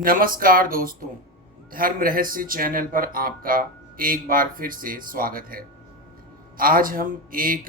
नमस्कार दोस्तों, धर्म रहस्य चैनल पर आपका एक बार फिर से स्वागत है। आज हम एक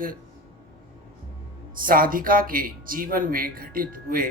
साधिका के जीवन में घटित हुए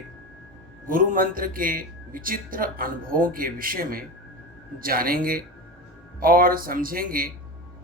गुरु मंत्र के विचित्र अनुभवों के विषय में जानेंगे और समझेंगे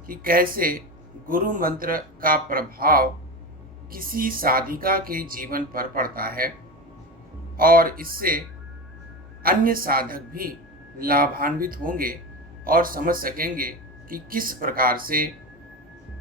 कि कैसे गुरु मंत्र का प्रभाव किसी साधिका के जीवन पर पड़ता है और इससे अन्य साधक भी लाभान्वित होंगे और समझ सकेंगे कि किस प्रकार से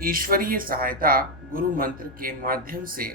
ईश्वरीय सहायता गुरु मंत्र के माध्यम से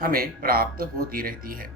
हमें प्राप्त होती रहती है।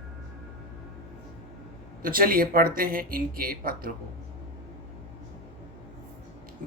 तो चलिए पढ़ते हैं इनके पत्र को।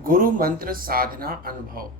गुरु मंत्र साधना अनुभव।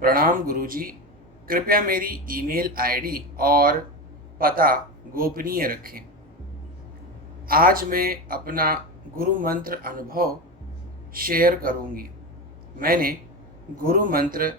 प्रणाम गुरुजी, कृपया मेरी ईमेल आईडी और पता गोपनीय रखें। आज मैं अपना गुरु मंत्र अनुभव शेयर करूंगी। मैंने गुरु मंत्र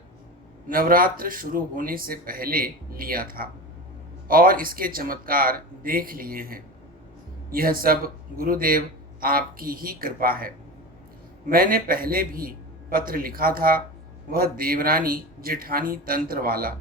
नवरात्र शुरू होने से पहले लिया था और इसके चमत्कार देख लिए हैं। यह सब गुरुदेव आपकी ही कृपा है। मैंने पहले भी पत्र लिखा था, वह देवरानी जेठानी तंत्र वाला।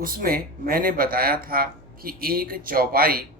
उसमें मैंने बताया था कि एक चौपाई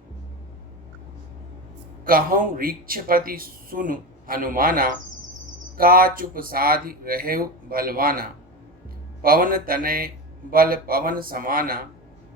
कहूँ रीक्षपति सुनु हनुमाना, का चुप साधि रहे बलवाना, पवन तनय बल पवन समाना,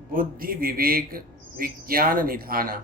बुद्धि विवेक विज्ञान निधाना।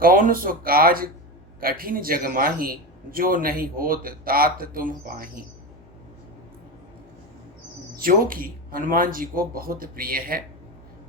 कौन सो काज कठिन जग माही, जो नहीं होत तात तुम पाही। जो कि हनुमान जी को बहुत प्रिय है।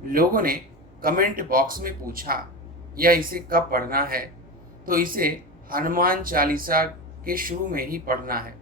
लोगों ने कमेंट बॉक्स में पूछा या इसे कब पढ़ना है, तो इसे हनुमान चालीसा के शुरू में ही पढ़ना है,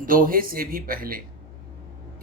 दोहे से भी पहले।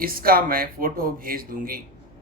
इसका मैं फोटो भेज दूंगी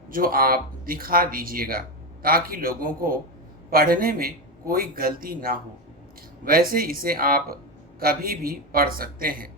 जो आप दिखा दीजिएगा ताकि लोगों को पढ़ने में कोई गलती ना हो। वैसे इसे आप कभी भी पढ़ सकते हैं।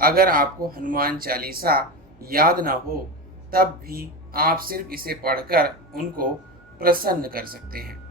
अगर आपको हनुमान चालीसा याद ना हो तब भी आप सिर्फ इसे पढ़कर उनको प्रसन्न कर सकते हैं।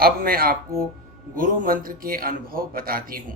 अब मैं आपको गुरु मंत्र के अनुभव बताती हूँ।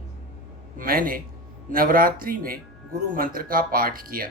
मैंने नवरात्रि में गुरु मंत्र का पाठ किया,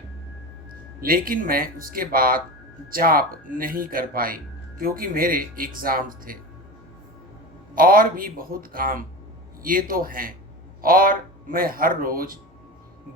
लेकिन मैं उसके बाद जाप नहीं कर पाई क्योंकि मेरे एग्जाम्स थे और भी बहुत काम ये तो हैं। और मैं हर रोज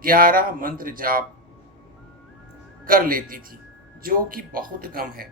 11 मंत्र जाप कर लेती थी, जो कि बहुत कम है।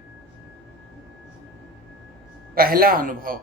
पहला अनुभव,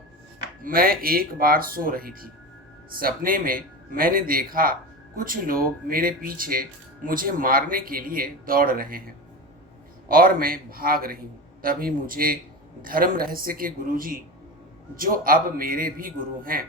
मैं एक बार सो रही थी। सपने में मैंने देखा कुछ लोग मेरे पीछे मुझे मारने के लिए दौड़ रहे हैं और मैं भाग रही हूँ। तभी मुझे धर्म रहस्य के गुरुजी, जो अब मेरे भी गुरु हैं,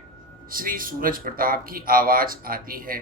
श्री सूरज प्रताप की आवाज आती है।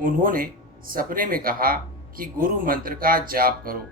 उन्होंने सपने में कहा कि गुरु मंत्र का जाप करो।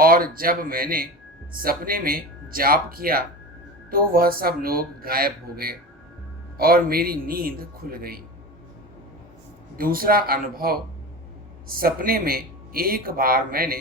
और जब मैंने सपने में जाप किया तो वह सब लोग गायब हो गए और मेरी नींद खुल गई। दूसरा अनुभव, सपने में एक बार मैंने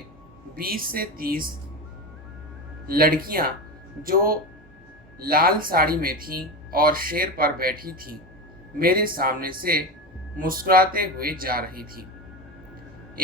20 से 30 लड़कियां जो लाल साड़ी में थीं और शेर पर बैठी थीं, मेरे सामने से मुस्कुराते हुए जा रही थी।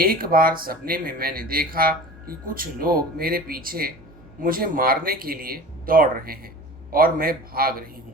एक बार सपने में मैंने देखा कि कुछ लोग मेरे पीछे मुझे मारने के लिए दौड़ रहे हैं और मैं भाग रही हूँ।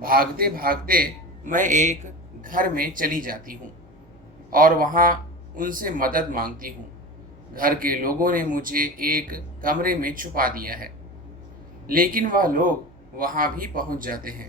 भागते भागते मैं एक घर में चली जाती हूँ और वहाँ उनसे मदद मांगती हूँ। घर के लोगों ने मुझे एक कमरे में छुपा दिया है, लेकिन वह लोग वहाँ भी पहुँच जाते हैं।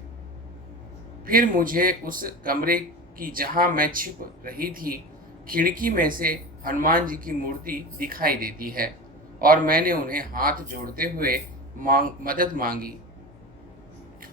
फिर मुझे उस कमरे की जहाँ मैं छिप रही थी, खिड़की में से हनुमान जी की मूर्ति दिखाई देती है और मैंने उन्हें हाथ जोड़ते हुए मदद मांगी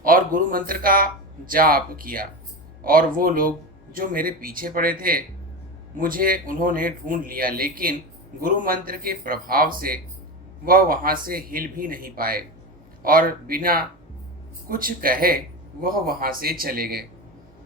और गुरु मंत्र का जाप किया। और वो लोग जो मेरे पीछे पड़े थे, मुझे उन्होंने ढूंढ लिया, लेकिन गुरु मंत्र के प्रभाव से वह वहां से हिल भी नहीं पाए और बिना कुछ कहे वह वहां से चले गए।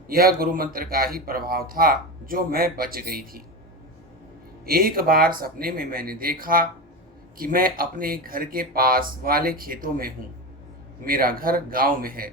यह गुरु मंत्र का ही प्रभाव था जो मैं बच गई थी। एक बार सपने में मैंने देखा कि मैं अपने घर के पास वाले खेतों में हूँ। मेरा घर गांव में है।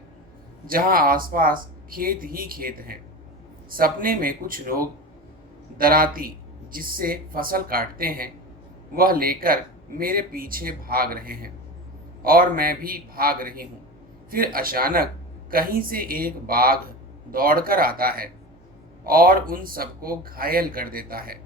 जहां आसपास खेत ही खेत हैं। सपने में कुछ लोग दराती जिससे फसल काटते हैं वह लेकर मेरे पीछे भाग रहे हैं और मैं भी भाग रही हूँ। फिर अचानक कहीं से एक बाघ दौड़कर आता है और उन सबको घायल कर देता है।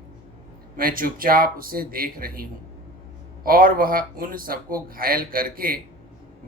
मैं चुपचाप उसे देख रही हूँ और वह उन सबको घायल करके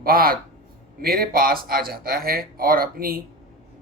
बाद मेरे पास आ जाता है और अपनी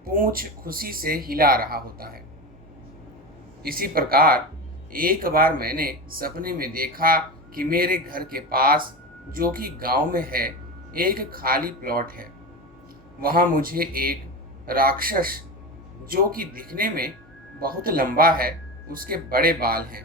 पूंछ खुशी से हिला रहा होता है। इसी प्रकार एक बार मैंने सपने में देखा कि मेरे घर के पास, जो कि गांव में है, एक खाली प्लॉट है। वहां मुझे एक राक्षस, जो कि दिखने में बहुत लंबा है, उसके बड़े बाल हैं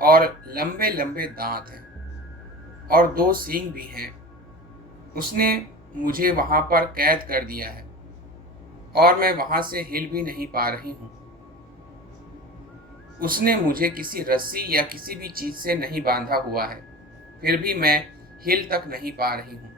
और लंबे लंबे दांत हैं और 2 सींग भी हैं। उसने मुझे वहां पर कैद कर दिया है और मैं वहां से हिल भी नहीं पा रही हूँ। उसने मुझे किसी रस्सी या किसी भी चीज से नहीं बांधा हुआ है, फिर भी मैं हिल तक नहीं पा रही हूँ।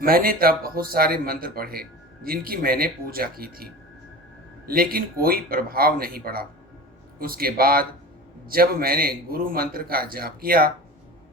मैंने तब बहुत सारे मंत्र पढ़े जिनकी मैंने पूजा की थी, लेकिन कोई प्रभाव नहीं पड़ा। उसके बाद जब मैंने गुरु मंत्र का जाप किया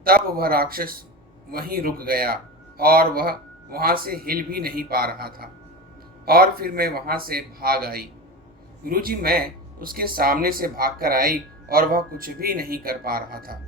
तब वह राक्षस वहीं रुक गया और वह वहां से हिल भी नहीं पा रहा था और फिर मैं वहां से भाग आई। गुरुजी, मैं उसके सामने से भागकर आई और वह कुछ भी नहीं कर पा रहा था।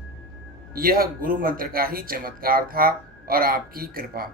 यह गुरु मंत्र का ही चमत्कार था और आपकी कृपा।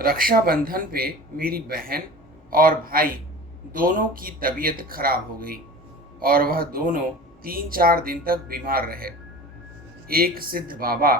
रक्षाबंधन पे मेरी बहन और भाई दोनों की तबीयत खराब हो गई और वह दोनों 3-4 दिन तक बीमार रहे। एक सिद्ध बाबा,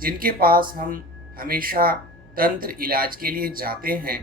जिनके पास हम हमेशा तंत्र इलाज के लिए जाते हैं,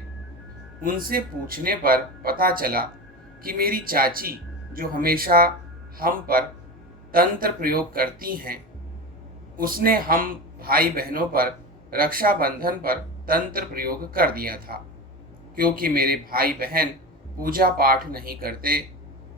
उनसे पूछने पर पता चला कि मेरी चाची, जो हमेशा हम पर तंत्र प्रयोग करती हैं, उसने हम भाई बहनों पर रक्षाबंधन पर तंत्र प्रयोग कर दिया था। क्योंकि मेरे भाई बहन पूजा पाठ नहीं करते,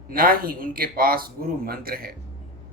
ना ही उनके पास गुरु मंत्र है,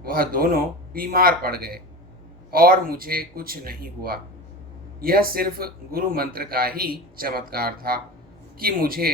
वह दोनों बीमार पड़ गए और मुझे कुछ नहीं हुआ। यह सिर्फ गुरु मंत्र का ही चमत्कार था कि मुझे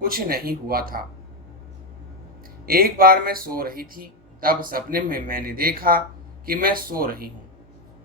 कुछ नहीं हुआ था। एक बार मैं सो रही थी, तब सपने में मैंने देखा कि मैं सो रही हूँ।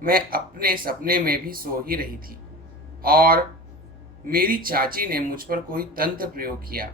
मैं अपने सपने में भी सो ही रही थी और मेरी चाची ने मुझ पर कोई तंत्र प्रयोग किया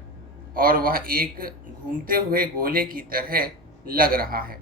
और वह एक घूमते हुए गोले की तरह लग रहा है।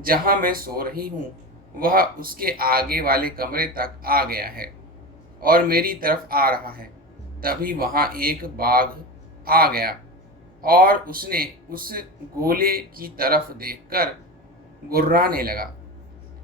जहां मैं सो रही हूँ वह उसके आगे वाले कमरे तक आ गया है और मेरी तरफ आ रहा है। तभी वहां एक बाघ आ गया और उसने उस गोले की तरफ देखकर गुर्राने लगा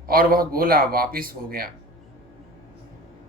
और वह गोला वापस हो गया।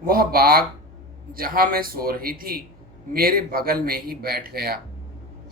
वह बाघ, जहां मैं सो रही थी, मेरे बगल में ही बैठ गया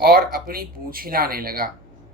और अपनी पूंछ हिलाने लगा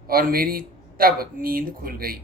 और मेरी तब नींद खुल गई।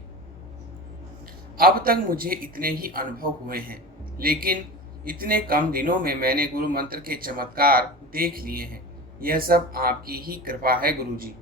अब तक मुझे इतने ही अनुभव हुए हैं, लेकिन इतने कम दिनों में मैंने गुरु मंत्र के चमत्कार देख लिए हैं। यह सब आपकी ही कृपा है गुरुजी।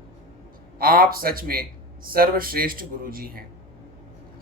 आप सच में सर्वश्रेष्ठ गुरुजी हैं।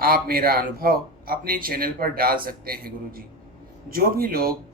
आप मेरा अनुभव अपने चैनल पर डाल सकते हैं गुरुजी। जो भी लोग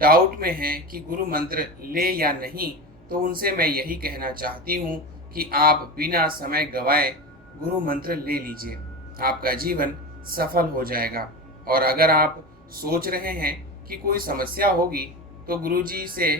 डाउट में हैं कि गुरु मंत्र ले या नहीं, तो उनसे मैं यही कहना चाहती हूँ कि आप बिना समय गवाए गुरु मंत्र ले लीजिए। आपका जीवन सफल हो जाएगा। और अगर आप सोच रहे हैं कि कोई समस्या होगी तो गुरुजी से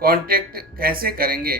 कांटेक्ट कैसे करेंगे,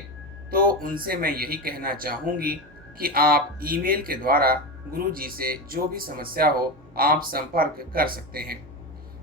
तो उनसे मैं यही कहना चाहूँगी कि आप ईमेल के द्वारा गुरुजी से जो भी समस्या हो आप संपर्क कर सकते हैं।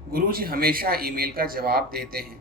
गुरुजी हमेशा ईमेल का जवाब देते हैं।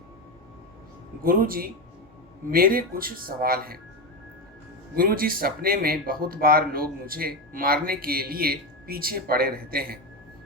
गुरुजी, मेरे कुछ सवाल हैं। गुरुजी, सपने में बहुत बार लोग मुझे मारने के लिए पीछे पड़े रहते हैं,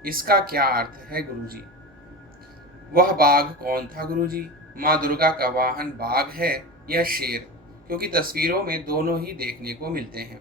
इसका क्या अर्थ है गुरुजी? वह बाघ कौन था गुरुजी? माँ दुर्गा का वाहन बाघ है या शेर? क्योंकि तस्वीरों में दोनों ही देखने को मिलते हैं।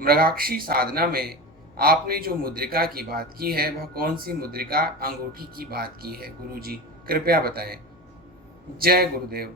मृगाक्षी साधना में आपने जो मुद्रिका की बात की है, वह कौन सी मुद्रिका अंगूठी की बात की है गुरुजी? कृपया बताएं। जय गुरुदेव।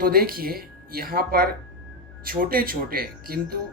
तो देखिए, यहाँ पर छोटे छोटे किंतु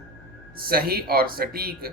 सही और सटीक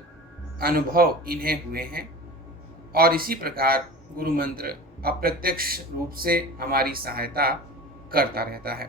अनुभव इन्हें हुए हैं और इसी प्रकार गुरु मंत्र अप्रत्यक्ष रूप से हमारी सहायता करता रहता है।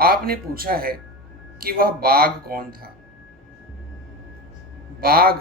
आपने पूछा है कि वह बाघ कौन था। बाघ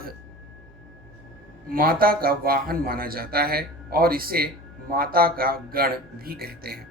माता का वाहन माना जाता है और इसे माता का गण भी कहते हैं।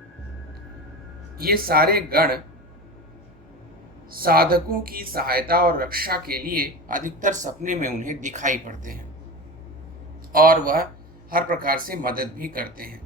ये सारे गण साधकों की सहायता और रक्षा के लिए अधिकतर सपने में उन्हें दिखाई पड़ते हैं और वह हर प्रकार से मदद भी करते हैं।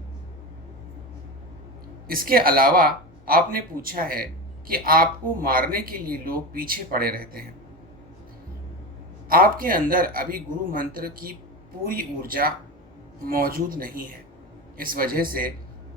इसके अलावा आपने पूछा है कि आपको मारने के लिए लोग पीछे पड़े रहते हैं। आपके अंदर अभी गुरु मंत्र की पूरी ऊर्जा मौजूद नहीं है। इस वजह से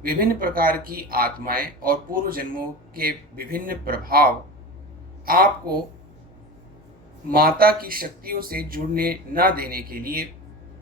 विभिन्न प्रकार की आत्माएं और पूर्व जन्मों के विभिन्न प्रभाव आपको माता की शक्तियों से जुड़ने न देने के लिए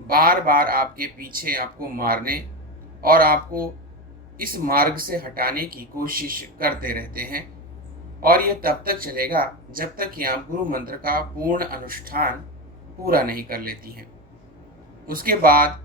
बार बार आपके पीछे आपको मारने और आपको इस मार्ग से हटाने की कोशिश करते रहते हैं। और यह तब तक चलेगा जब तक कि आप गुरु मंत्र का पूर्ण अनुष्ठान पूरा नहीं कर लेती हैं। उसके बाद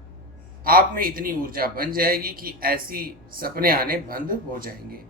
आप में इतनी ऊर्जा बन जाएगी कि ऐसी सपने आने बंद हो जाएंगे।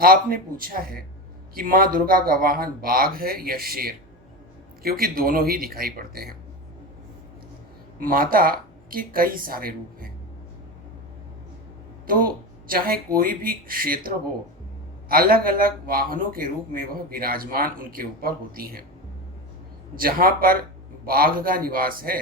आपने पूछा है कि माँ दुर्गा का वाहन बाघ है या शेर, क्योंकि दोनों ही दिखाई पड़ते हैं। माता के कई सारे रूप हैं, तो चाहे कोई भी क्षेत्र हो, अलग अलग वाहनों के रूप में वह विराजमान उनके ऊपर होती हैं। जहां पर बाघ का निवास है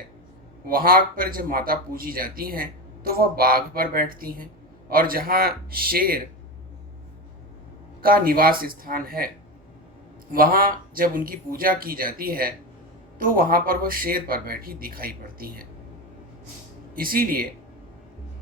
वहां पर जब माता पूजी जाती हैं तो वह बाघ पर बैठती हैं, और जहां शेर का निवास स्थान है वहां जब उनकी पूजा की जाती है तो वहां पर वह शेर पर बैठी दिखाई पड़ती हैं। इसीलिए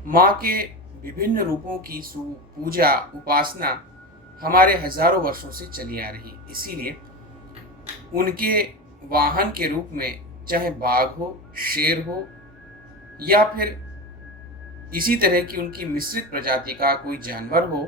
माँ के विभिन्न रूपों की पूजा उपासना हमारे हजारों वर्षों से चली आ रही। इसीलिए उनके वाहन के रूप में चाहे बाघ हो, शेर हो या फिर इसी तरह की उनकी मिश्रित प्रजाति का कोई जानवर हो,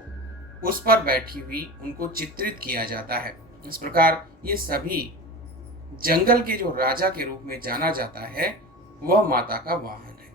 उस पर बैठी हुई उनको चित्रित किया जाता है। इस प्रकार ये सभी जंगल के जो राजा के रूप में जाना जाता है वह माता का वाहन है।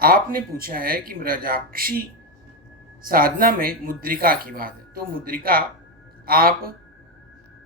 आपने पूछा है कि मृजाक्षी साधना में मुद्रिका की बात है, तो मुद्रिका आप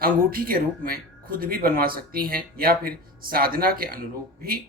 अंगूठी के रूप में खुद भी बनवा सकती हैं या फिर साधना के अनुरूप भी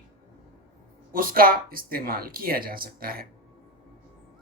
उसका इस्तेमाल किया जा सकता है।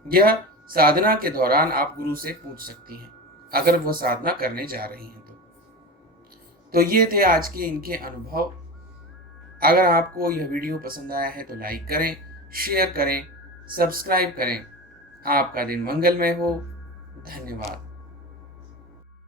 यह साधना के दौरान आप गुरु से पूछ सकती हैं अगर वह साधना करने जा रही हैं तो ये थे आज के इनके अनुभव। अगर आपको यह वीडियो पसंद आया है तो लाइक करें, शेयर करें, सब्सक्राइब करें। आपका दिन मंगलमय हो। धन्यवाद।